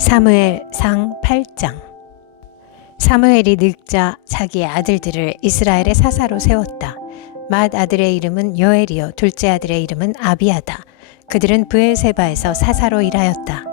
사무엘상 8장. 사무엘이 늙자 자기의 아들들을 이스라엘의 사사로 세웠다. 맏 아들의 이름은 요엘이요 둘째 아들의 이름은 아비아다. 그들은 브엘세바에서 사사로 일하였다.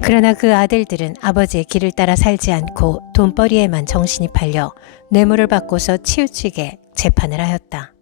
그러나 그 아들들은 아버지의 길을 따라 살지 않고 돈벌이에만 정신이 팔려 뇌물을 받고서 치우치게 재판을 하였다.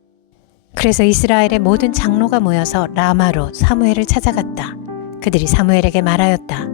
그래서 이스라엘의 모든 장로가 모여서 라마로 사무엘을 찾아갔다. 그들이 사무엘에게 말하였다.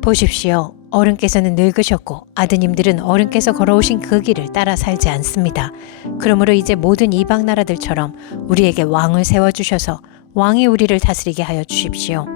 보십시오. 어른께서는 늙으셨고 아드님들은 어른께서 걸어오신 그 길을 따라 살지 않습니다. 그러므로 이제 모든 이방 나라들처럼 우리에게 왕을 세워주셔서 왕이 우리를 다스리게 하여 주십시오.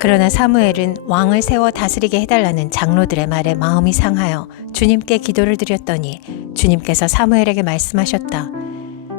그러나 사무엘은 왕을 세워 다스리게 해달라는 장로들의 말에 마음이 상하여 주님께 기도를 드렸더니 주님께서 사무엘에게 말씀하셨다.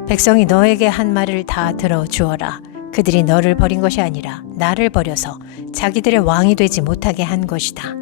백성이 너에게 한 말을 다 들어 주어라. 그들이 너를 버린 것이 아니라 나를 버려서 자기들의 왕이 되지 못하게 한 것이다.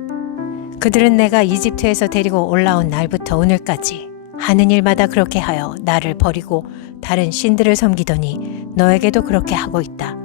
그들은 내가 이집트에서 데리고 올라온 날부터 오늘까지 하는 일마다 그렇게 하여 나를 버리고 다른 신들을 섬기더니 너에게도 그렇게 하고 있다.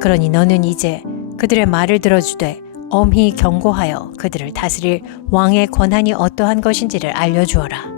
그러니 너는 이제 그들의 말을 들어주되 엄히 경고하여 그들을 다스릴 왕의 권한이 어떠한 것인지를 알려주어라.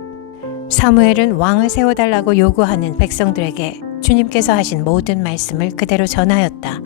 사무엘은 왕을 세워달라고 요구하는 백성들에게 주님께서 하신 모든 말씀을 그대로 전하였다.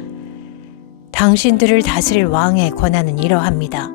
당신들을 다스릴 왕의 권한은 이러합니다.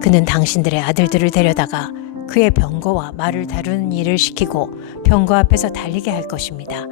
그는 당신들의 아들들을 데려다가 그의 병거와 말을 다루는 일을 시키고 병거 앞에서 달리게 할 것입니다.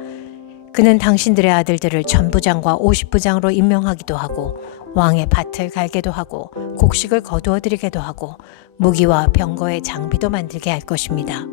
그는 당신들의 아들들을 천부장과 50부장으로 임명하기도 하고 왕의 밭을 갈게도 하고 곡식을 거두어 드리게도 하고 무기와 병거의 장비도 만들게 할 것입니다.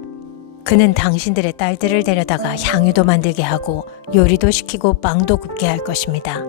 그는 당신들의 딸들을 데려다가 향유도 만들게 하고 요리도 시키고 빵도 굽게 할 것입니다.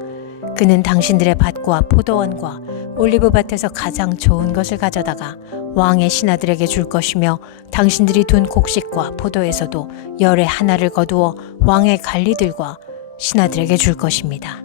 그는 당신들의 밭과 포도원과 올리브밭에서 가장 좋은 것을 가져다가 왕의 신하들에게 줄 것이며 당신들이 둔 곡식과 포도에서도 열의 하나를 거두어 왕의 관리들과 신하들에게 줄 것입니다.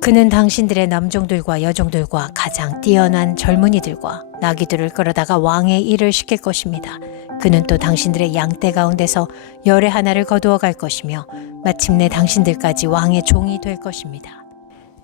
그는 당신들의 남종들과 여종들과 가장 뛰어난 젊은이들과 나귀들을 끌어다가 왕의 일을 시킬 것입니다. 그는 또 당신들의 양떼 가운데서 열의 하나를 거두어 갈 것이며 마침내 당신들까지 왕의 종이 될 것입니다.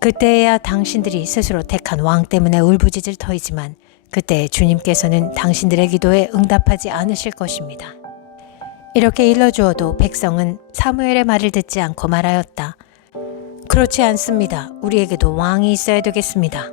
그때야 당신들이 스스로 택한 왕 때문에 울부짖을 터이지만 그때 주님께서는 당신들의 기도에 응답하지 않으실 것입니다. 이렇게 일러주어도 백성은 사무엘의 말을 듣지 않고 말하였다. 그렇지 않습니다. 우리에게도 왕이 있어야 되겠습니다.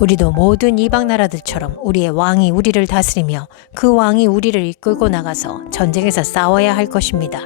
우리도 모든 이방 나라들처럼 우리의 왕이 우리를 다스리며 그 왕이 우리를 이끌고 나가서 전쟁에서 싸워야 할 것입니다.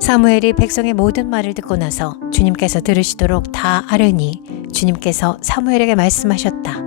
사무엘이 백성의 모든 말을 듣고 나서 주님께서 들으시도록 다 아뢰니 주님께서 사무엘에게 말씀하셨다.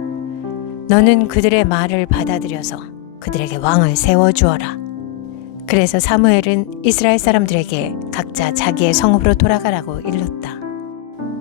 너는 그들의 말을 받아들여서 그들에게 왕을 세워주어라. 그래서 사무엘은 이스라엘 사람들에게 각자 자기의 성읍으로 돌아가라고 일렀다.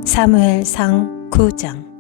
사무엘상 9장.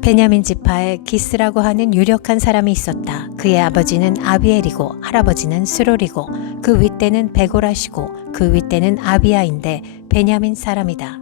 베냐민 지파에 기스라고 하는 유력한 사람이 있었다. 그의 아버지는 아비엘이고 할아버지는 스롤이고 그 윗대는 베고라시고 그 윗대는 아비야인데 베냐민 사람이다.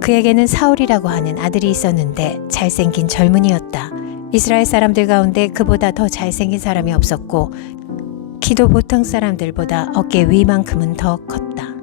그에게는 사울이라고 하는 아들이 있었는데 잘생긴 젊은이였다. 이스라엘 사람들 가운데 그보다 더 잘생긴 사람이 없었고 키도 보통 사람들보다 어깨 위만큼은 더 컸다.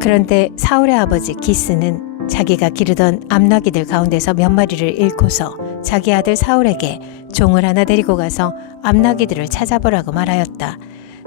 그런데 사울의 아버지 기스는 자기가 기르던 암나귀들 가운데서 몇 마리를 잃고서 자기 아들 사울에게 종을 하나 데리고 가서 암나귀들을 찾아보라고 말하였다.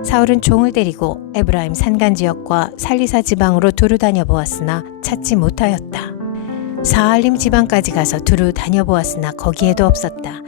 사울은 종을 데리고 에브라임 산간지역과 살리사 지방으로 두루 다녀보았으나 찾지 못하였다. 사알림 지방까지 가서 두루 다녀보았으나 거기에도 없었다.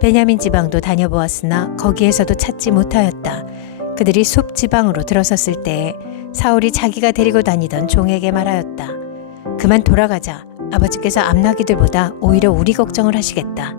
베냐민 지방도 다녀보았으나 거기에서도 찾지 못하였다. 그들이 숲 지방으로 들어섰을 때에 사울이 자기가 데리고 다니던 종에게 말하였다. 그만 돌아가자. 아버지께서 암나귀들보다 오히려 우리 걱정을 하시겠다.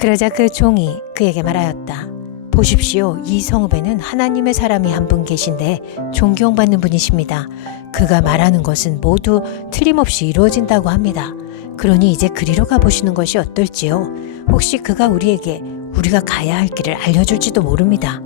그러자 그 종이 그에게 말하였다. 보십시오. 이 성읍에는 하나님의 사람이 한 분 계신데 존경받는 분이십니다. 그가 말하는 것은 모두 틀림없이 이루어진다고 합니다. 그러니 이제 그리로 가보시는 것이 어떨지요? 혹시 그가 우리에게 우리가 가야 할 길을 알려줄지도 모릅니다.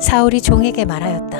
사울이 종에게 말하였다.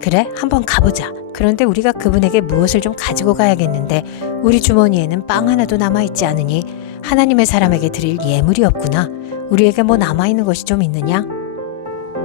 그래? 한번 가보자. 그런데 우리가 그분에게 무엇을 좀 가지고 가야겠는데 우리 주머니에는 빵 하나도 남아있지 않으니 하나님의 사람에게 드릴 예물이 없구나. 우리에게 뭐 남아있는 것이 좀 있느냐?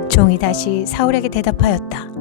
종이 다시 사울에게 대답하였다.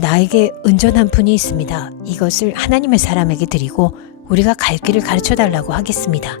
나에게 은전 한 푼이 있습니다. 이것을 하나님의 사람에게 드리고 우리가 갈 길을 가르쳐달라고 하겠습니다.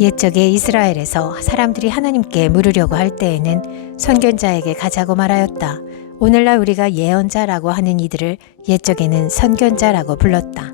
옛적에 이스라엘에서 사람들이 하나님께 물으려고 할 때에는 선견자에게 가자고 말하였다. 오늘날 우리가 예언자라고 하는 이들을 옛적에는 선견자라고 불렀다.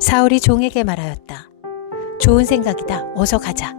사울이 종에게 말하였다. 좋은 생각이다. 어서 가자.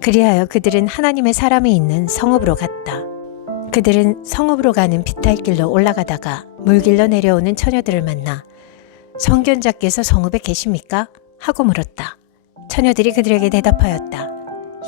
그리하여 그들은 하나님의 사람이 있는 성읍으로 갔다. 그들은 성읍으로 가는 비탈길로 올라가다가 물길로 내려오는 처녀들을 만나 선견자께서 성읍에 계십니까? 하고 물었다. 처녀들이 그들에게 대답하였다.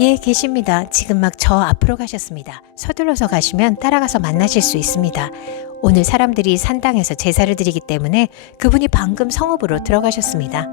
예, 계십니다. 지금 막 저 앞으로 가셨습니다. 서둘러서 가시면 따라가서 만나실 수 있습니다. 오늘 사람들이 산당에서 제사를 드리기 때문에 그분이 방금 성읍으로 들어가셨습니다.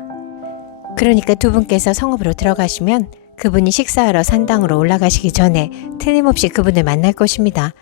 그러니까 두 분께서 성읍으로 들어가시면 그분이 식사하러 산당으로 올라가시기 전에 틀림없이 그분을 만날 것입니다.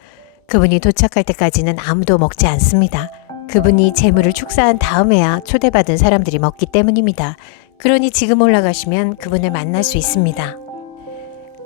그분이 도착할 때까지는 아무도 먹지 않습니다. 그분이 제물을 축사한 다음에야 초대받은 사람들이 먹기 때문입니다. 그러니 지금 올라가시면 그분을 만날 수 있습니다.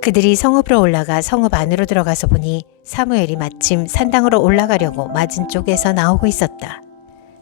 그들이 성읍으로 올라가 성읍 안으로 들어가서 보니 사무엘이 마침 산당으로 올라가려고 맞은 쪽에서 나오고 있었다.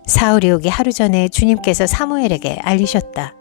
사울이 오기 하루 전에 주님께서 사무엘에게 알리셨다.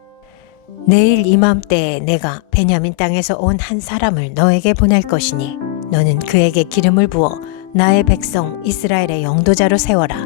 내일 이맘때에 내가 베냐민 땅에서 온 한 사람을 너에게 보낼 것이니 너는 그에게 기름을 부어 나의 백성 이스라엘의 영도자로 세워라.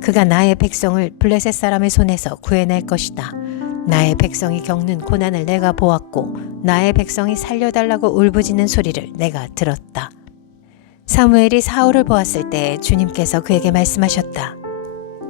그가 나의 백성을 블레셋 사람의 손에서 구해낼 것이다. 나의 백성이 겪는 고난을 내가 보았고 나의 백성이 살려달라고 울부짖는 소리를 내가 들었다. 사무엘이 사울을 보았을 때 주님께서 그에게 말씀하셨다.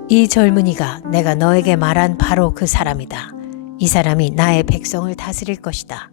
이 젊은이가 내가 너에게 말한 바로 그 사람이다. 이 사람이 나의 백성을 다스릴 것이다.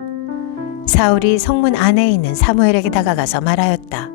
사울이 성문 안에 있는 사무엘에게 다가가서 말하였다.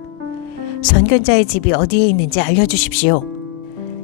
선견자의 집이 어디에 있는지 알려주십시오.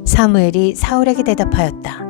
사무엘이 사울에게 대답하였다.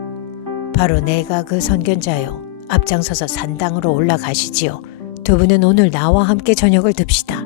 바로 내가 그 선견자요. 앞장서서 산당으로 올라가시지요. 두 분은 오늘 나와 함께 저녁을 듭시다.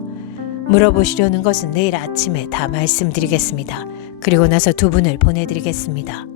물어보시려는 것은 내일 아침에 다 말씀드리겠습니다. 그리고 나서 두 분을 보내드리겠습니다.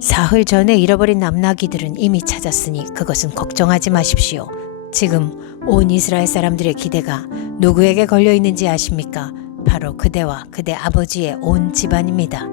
사흘 전에 잃어버린 남나귀들은 이미 찾았으니 그것은 걱정하지 마십시오. 지금 온 이스라엘 사람들의 기대가 누구에게 걸려 있는지 아십니까? 바로 그대와 그대 아버지의 온 집안입니다.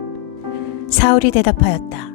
사울이 대답하였다.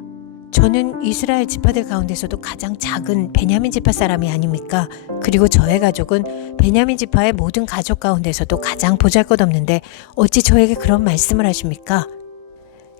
저는 이스라엘 지파들 가운데서도 가장 작은 베냐민 지파 사람이 아닙니까? 그리고 저의 가족은 베냐민 지파의 모든 가족 가운데서도 가장 보잘것없는데 어찌 저에게 그런 말씀을 하십니까?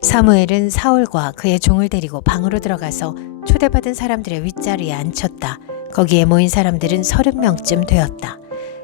사무엘은 사울과 그의 종을 데리고 방으로 들어가서 초대받은 사람들의 윗자리에 앉혔다. 거기에 모인 사람들은 30명쯤 되었다.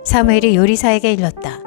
사무엘이 요리사에게 일렀다.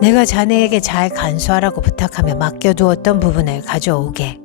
내가 자네에게 잘 간수하라고 부탁하며 맡겨두었던 부분을 가져오게.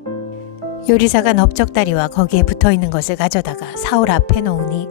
요리사가 넓적다리와 거기에 붙어있는 것을 가져다가 사울 앞에 놓으니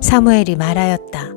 사무엘이 말하였다.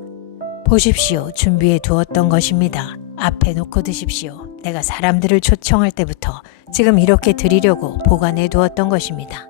보십시오. 준비해 두었던 것입니다. 앞에 놓고 드십시오. 내가 사람들을 초청할 때부터 지금 이렇게 드리려고 보관해 두었던 것입니다.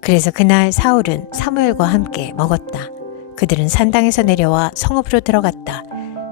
그래서 그날 사울은 사무엘과 함께 먹었다. 그들은 산당에서 내려와 성읍으로 들어갔다.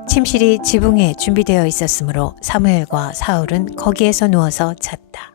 침실이 지붕에 준비되어 있었으므로 사무엘과 사울은 거기에서 누워서 잤다.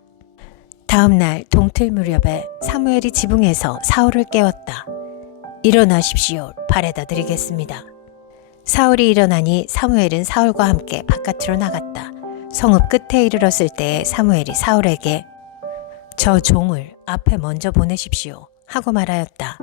다음 날 동틀 무렵에 사무엘이 지붕에서 사울을 깨웠다. 일어나십시오. 발에다 드리겠습니다. 사울이 일어나니 사무엘은 사울과 함께 바깥으로 나갔다. 성읍 끝에 이르렀을 때에 사무엘이 사울에게 저 종을 앞에 먼저 보내십시오 하고 말하였다.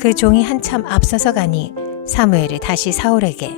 그 종이 한참 앞서서 가니 사무엘이 다시 사울에게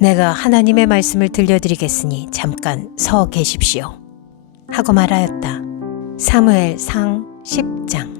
내가 하나님의 말씀을 들려드리겠으니 잠깐 서 계십시오 하고 말하였다. 사무엘 상 10장.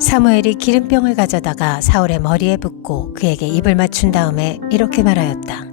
사무엘이 기름병을 가져다가 사울의 머리에 붓고 그에게 입을 맞춘 다음에 이렇게 말하였다.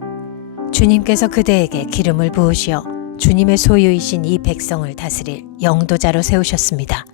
주님께서 그대에게 기름을 부으시어 주님의 소유이신 이 백성을 다스릴 영도자로 세우셨습니다.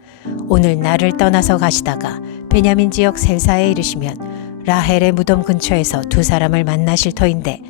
오늘 나를 떠나서 가시다가 베냐민 지역 셀사에 이르시면 라헬의 무덤 근처에서 두 사람을 만나실 터인데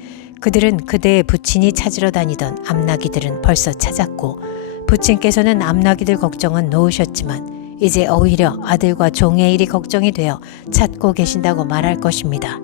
그들은 그대의 부친이 찾으러 다니던 암나귀들은 벌써 찾았고 부친께서는 암나귀들 걱정은 놓으셨지만 이제 오히려 아들과 종의 일이 걱정이 되어 찾고 계신다고 말할 것입니다.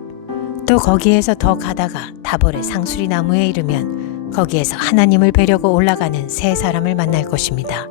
또 거기에서 더 가다가 다볼의 상수리 나무에 이르면 거기에서 하나님을 뵈려고 올라가는 세 사람을 만날 것입니다.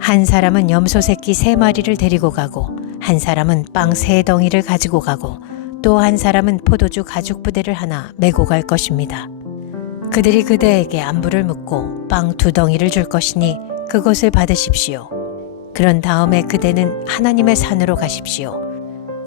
한 사람은 염소 새끼 3마리를 데리고 가고 한 사람은 빵 3덩이를 가지고 가고 또 한 사람은 포도주 가죽 부대를 하나 메고 갈 것입니다. 그들이 그대에게 안부를 묻고 빵 2덩이를 줄 것이니 그것을 받으십시오. 그런 다음에 그대는 하나님의 산으로 가십시오.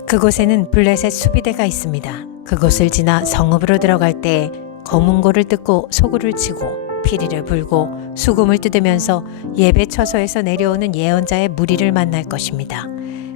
그곳에는 블레셋 수비대가 있습니다. 그곳을 지나 성읍으로 들어갈 때 거문고를 뜯고 소구를 치고 피리를 불고 수금을 뜯으면서 예배 처소에서 내려오는 예언자의 무리를 만날 것입니다.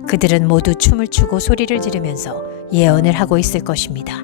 그들은 모두 춤을 추고 소리를 지르면서 예언을 하고 있을 것입니다.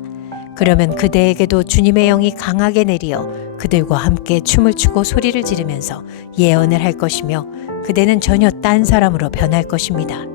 그러면 그대에게도 주님의 영이 강하게 내리어 그들과 함께 춤을 추고 소리를 지르면서 예언을 할 것이며 그대는 전혀 딴 사람으로 변할 것입니다.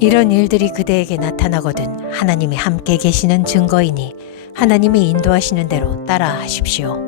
이런 일들이 그대에게 나타나거든 하나님이 함께 계시는 증거이니 하나님이 인도하시는 대로 따라 하십시오.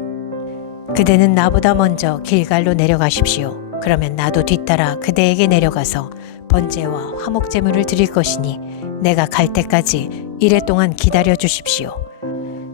그대는 나보다 먼저 길갈로 내려가십시오. 그러면 나도 뒤따라 그대에게 내려가서 번제와 화목제물을 드릴 것이니 내가 갈 때까지 이래 동안 기다려 주십시오.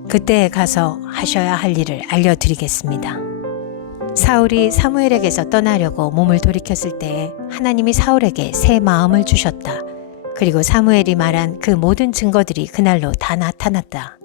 그때에 가서 하셔야 할 일을 알려드리겠습니다. 사울이 사무엘에게서 떠나려고 몸을 돌이켰을 때에 하나님이 사울에게 새 마음을 주셨다. 그리고 사무엘이 말한 그 모든 증거들이 그날로 다 나타났다.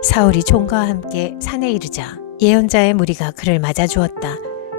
사울이 종과 함께 산에 이르자 예언자의 무리가 그를 맞아주었다.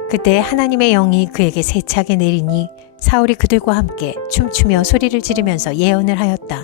그때 하나님의 영이 그에게 세차게 내리니 사울이 그들과 함께 춤추며 소리를 지르면서 예언을 하였다.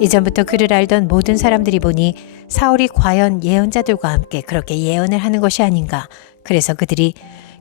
이전부터 그를 알던 모든 사람들이 보니 사울이 과연 예언자들과 함께 그렇게 예언을 하는 것이 아닌가. 그래서 그들이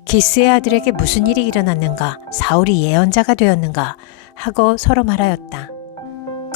기스의 아들에게 무슨 일이 일어났는가, 사울이 예언자가 되었는가 하고 서로 말하였다.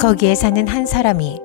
거기에 사는 한 사람이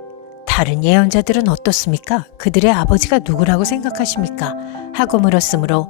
다른 예언자들은 어떻습니까? 그들의 아버지가 누구라고 생각하십니까? 하고 물었으므로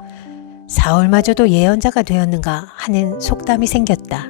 사울마저도 예언자가 되었는가 하는 속담이 생겼다.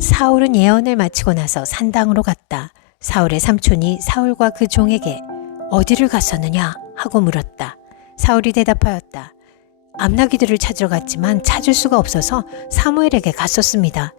사울은 예언을 마치고 나서 산당으로 갔다. 사울의 삼촌이 사울과 그 종에게 어디를 갔었느냐 하고 물었다. 사울이 대답하였다. 암나기들을 찾으러 갔지만 찾을 수가 없어서 사무엘에게 갔었습니다.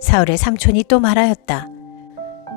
사울의 삼촌이 또 말하였다.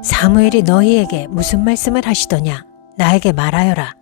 사무엘이 너희에게 무슨 말씀을 하시더냐? 나에게 말하여라.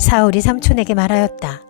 사울이 삼촌에게 말하였다.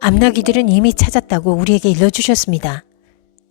암나기들은 이미 찾았다고 우리에게 일러주셨습니다.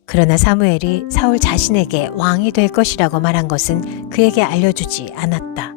그러나 사무엘이 사울 자신에게 왕이 될 것이라고 말한 것은 그에게 알려주지 않았다.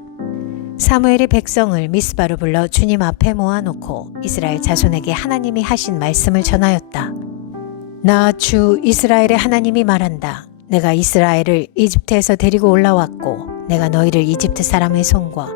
사무엘이 백성을 미스바로 불러 주님 앞에 모아놓고 이스라엘 자손에게 하나님이 하신 말씀을 전하였다. 나 주 이스라엘의 하나님이 말한다. 내가 이스라엘을 이집트에서 데리고 올라왔고 내가 너희를 이집트 사람의 손과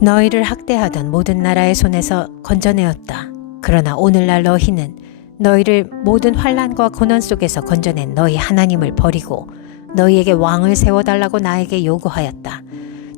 너희를 학대하던 모든 나라의 손에서 건져내었다. 그러나 오늘날 너희는 너희를 모든 환난과 고난 속에서 건져낸 너희 하나님을 버리고 너희에게 왕을 세워달라고 나에게 요구하였다.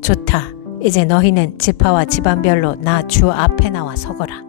좋다. 이제 너희는 지파와 집안별로 나 주 앞에 나와 서거라.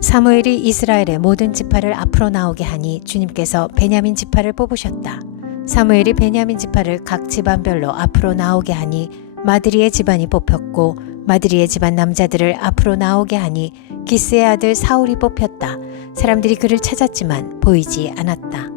사무엘이 이스라엘의 모든 지파를 앞으로 나오게 하니 주님께서 베냐민 지파를 뽑으셨다. 사무엘이 베냐민 지파를 각 집안별로 앞으로 나오게 하니 마드리의 집안이 뽑혔고 마드리의 집안 남자들을 앞으로 나오게 하니 기스의 아들 사울이 뽑혔다. 사람들이 그를 찾았지만 보이지 않았다.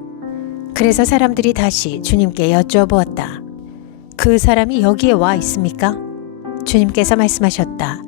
그래서 사람들이 다시 주님께 여쭈어보았다. 그 사람이 여기에 와 있습니까? 주님께서 말씀하셨다.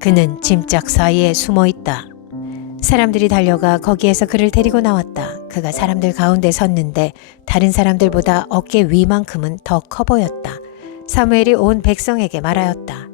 그는 짐짝 사이에 숨어 있다. 사람들이 달려가 거기에서 그를 데리고 나왔다. 그가 사람들 가운데 섰는데 다른 사람들보다 어깨 위만큼은 더 커 보였다. 사무엘이 온 백성에게 말하였다.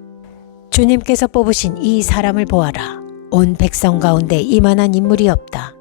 주님께서 뽑으신 이 사람을 보아라. 온 백성 가운데 이만한 인물이 없다.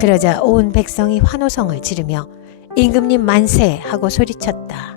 그러자 온 백성이 환호성을 지르며 임금님 만세 하고 소리쳤다.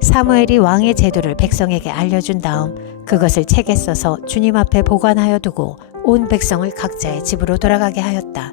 사무엘이 왕의 제도를 백성에게 알려준 다음 그것을 책에 써서 주님 앞에 보관하여 두고 온 백성을 각자의 집으로 돌아가게 하였다.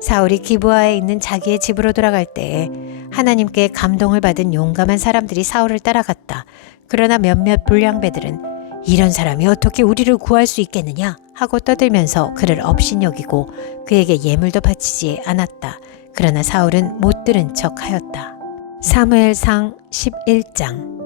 사울이 기브아에 있는 자기의 집으로 돌아갈 때에 하나님께 감동을 받은 용감한 사람들이 사울을 따라갔다. 그러나 몇몇 불량배들은 이런 사람이 어떻게 우리를 구할 수 있겠느냐 하고 떠들면서 그를 업신여기고 그에게 예물도 바치지 않았다. 그러나 사울은 못 들은 척 하였다. 사무엘상 11장.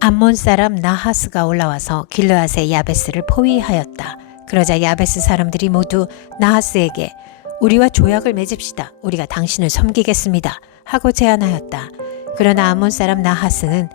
암몬 사람 나하스가 올라와서 길르앗의 야베스를 포위하였다. 그러자 야베스 사람들이 모두 나하스에게 우리와 조약을 맺읍시다. 우리가 당신을 섬기겠습니다. 하고 제안하였다. 그러나 암몬 사람 나하스는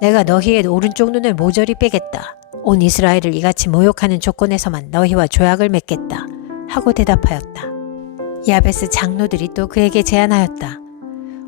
내가 너희의 오른쪽 눈을 모조리 빼겠다. 온 이스라엘을 이같이 모욕하는 조건에서만 너희와 조약을 맺겠다. 하고 대답하였다. 야베스 장로들이 또 그에게 제안하였다.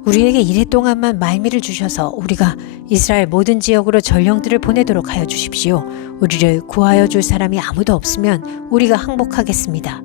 우리에게 이래 동안만 말미를 주셔서 우리가 이스라엘 모든 지역으로 전령들을 보내도록 하여 주십시오. 우리를 구하여 줄 사람이 아무도 없으면 우리가 항복하겠습니다.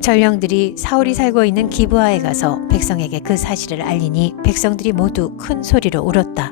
전령들이 사울이 살고 있는 기브아에 가서 백성에게 그 사실을 알리니 백성들이 모두 큰 소리로 울었다.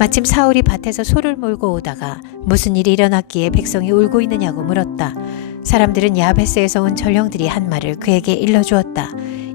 마침 사울이 밭에서 소를 몰고 오다가 무슨 일이 일어났기에 백성이 울고 있느냐고 물었다. 사람들은 야베스에서 온 전령들이 한 말을 그에게 일러주었다.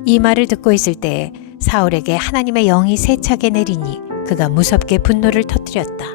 이 말을 듣고 있을 때에 사울에게 하나님의 영이 세차게 내리니 그가 무섭게 분노를 터뜨렸다.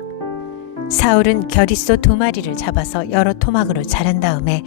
사울은 겨릿소 2마리를 잡아서 여러 토막으로 자른 다음에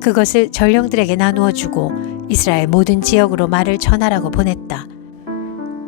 그것을 전령들에게 나누어 주고 이스라엘 모든 지역으로 말을 전하라고 보냈다.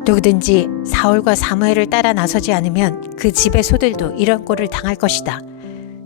누구든지 사울과 사무엘을 따라 나서지 않으면 그 집의 소들도 이런 꼴을 당할 것이다.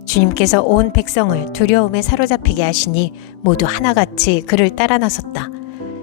주님께서 온 백성을 두려움에 사로잡히게 하시니 모두 하나같이 그를 따라 나섰다.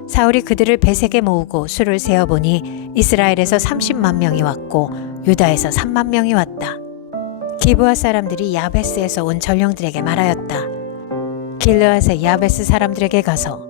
사울이 그들을 베색에 모으고 수를 세어보니 이스라엘에서 30만 명이 왔고 유다에서 3만 명이 왔다. 기브아 사람들이 야베스에서 온 전령들에게 말하였다. 길르앗의 야베스 사람들에게 가서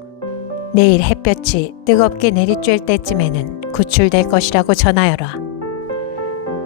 내일 햇볕이 뜨겁게 내리쬐을 때쯤에는 구출될 것이라고 전하여라.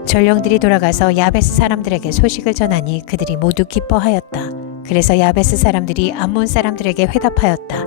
전령들이 돌아가서 야베스 사람들에게 소식을 전하니 그들이 모두 기뻐하였다. 그래서 야베스 사람들이 암몬 사람들에게 회답하였다.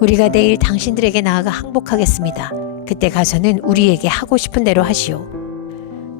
우리가 내일 당신들에게 나아가 항복하겠습니다. 그때 가서는 우리에게 하고 싶은 대로 하시오.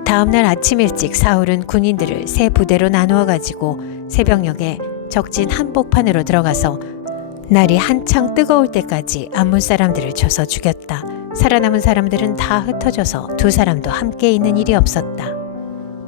다음날 아침 일찍 사울은 군인들을 3부대로 나누어 가지고 새벽녘에 적진 한복판으로 들어가서 날이 한창 뜨거울 때까지 암몬 사람들을 쳐서 죽였다. 살아남은 사람들은 다 흩어져서 2사람도 함께 있는 일이 없었다.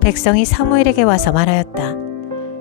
백성이 사무엘에게 와서 말하였다.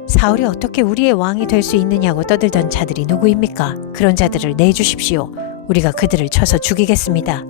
사울이 어떻게 우리의 왕이 될 수 있느냐고 떠들던 자들이 누구입니까? 그런 자들을 내주십시오. 우리가 그들을 쳐서 죽이겠습니다.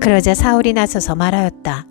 그러자 사울이 나서서 말하였다.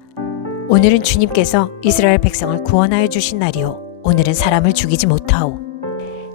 오늘은 주님께서 이스라엘 백성을 구원하여 주신 날이오. 오늘은 사람을 죽이지 못하오.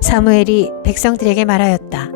사무엘이 백성들에게 말하였다.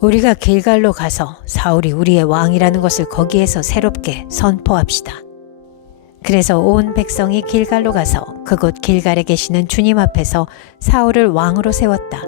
우리가 길갈로 가서 사울이 우리의 왕이라는 것을 거기에서 새롭게 선포합시다. 그래서 온 백성이 길갈로 가서 그곳 길갈에 계시는 주님 앞에서 사울을 왕으로 세웠다.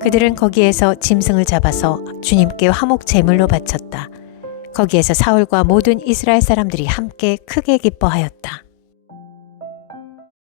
그들은 거기에서 짐승을 잡아서 주님께 화목 제물로 바쳤다. 거기에서 사울과 모든 이스라엘 사람들이 함께 크게 기뻐하였다.